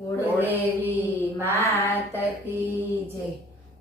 कुलदेवी मात की जय,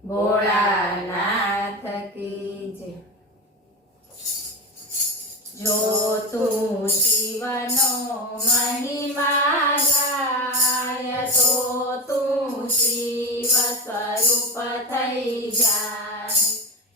भोळानाथ की जय। जो तू शिवनो महिमा गाय तो तू शिव स्वरूप थई जाय।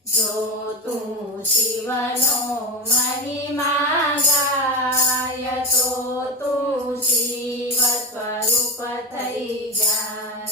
जो तू शिवनो महिमा गाय तो तू शिव स्वरूप थई जाय।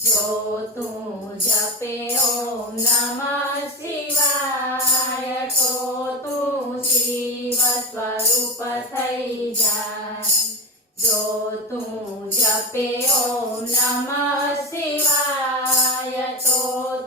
जो तू जपे ओम नमः शिवाय तो तू शिव स्वरूप थई जाय। जो तू जपे ओम नमः शिवाय तो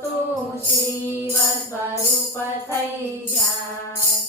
तू शिव स्वरूप थई जाय।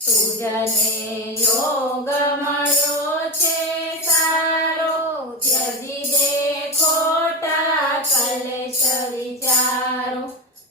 तुझने योग मळ्यो छे सारो, त्यजी दे खोटा कलेश विचारो।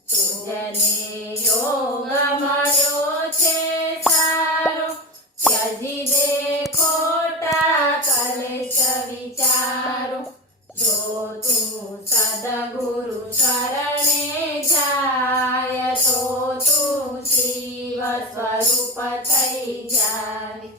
तुझने योग मळ्यो छे सारो, त्यजी दे खोटा कलेश विचारो। जो तू सद्गुरु शरणे जाय तो तू शिव स्वरूप थई जाय।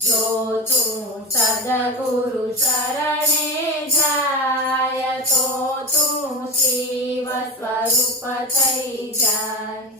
जो तू सद्गुरु शरणे जाय तो तू शिव स्वरूप थई जाय।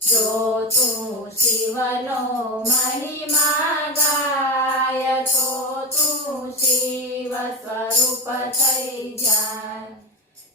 जो तू शिवनो महिमा गाय तो तू शिव स्वरूप थई जाय।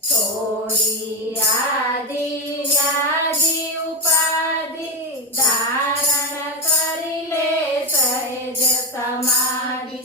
छोड़ी आदि व्याधि उपाधि धारण करी ले सहज समाधि।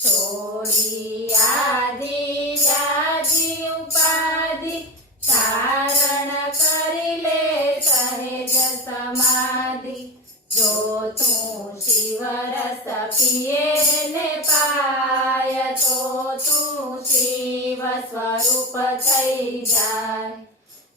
छोड़ी आदि व्याधि उपाधि धारण करी ले सहज समाधि। जो तू शिव रस पिए ने पाय तो तू शिव स्वरूप थई जाय।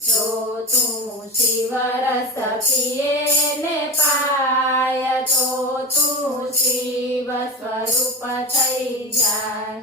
जो तू शिव रस पिए ने पाय तो तू शिव स्वरूप थई जाय।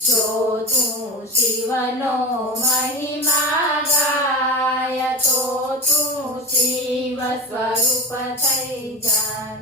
जो तू शिवनो महिमा गाय तो तू शिव स्वरूप थई जाय।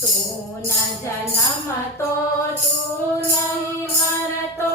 तू न जन्म तो तू नहीं मरतो,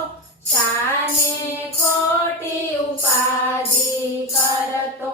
शाने खोटी उपाधि करतो।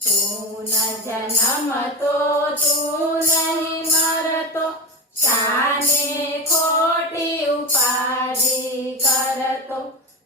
तू न जन्म तो तू नहीं मरतो, शाने खोटी उपाधि करतो।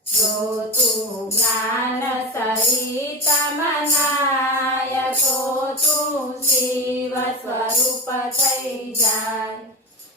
जो तू ज्ञान सरिता मनाय तो तू शिव स्वरूप थई जाय।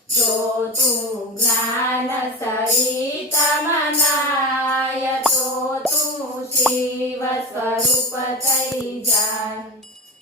जो तू ज्ञान सरिता मनाय तो तू शिव स्वरूप थई जाय।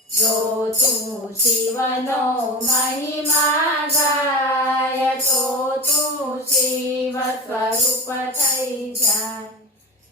जो तू शिवनो महिमा गाय तो तू शिव स्वरूप थई जाय।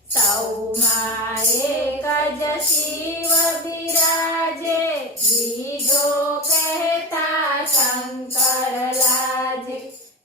सौमा एक ज शिव बिराजे, बीजो कहता शंकर लाजे।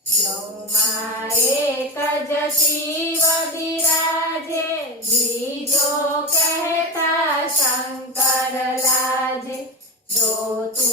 सौमा एक ज शिव बिराजे, बीजो कहता शंकर लाजे। जो तू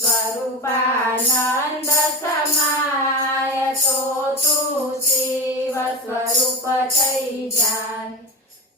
स्वरूपानंद समाय तो तू शिव स्वरूप थई जाय।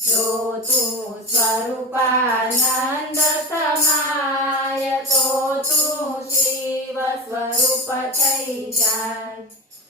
जो तू स्वरूपानंद समाय तो तू शिव स्वरूप थई जाय।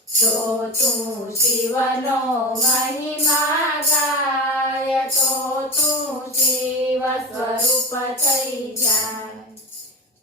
जो तू शिवनो महिमा गाय तो तू शिव स्वरूप थई जाय।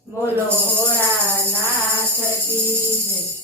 बोलो भोळानाथ की जय।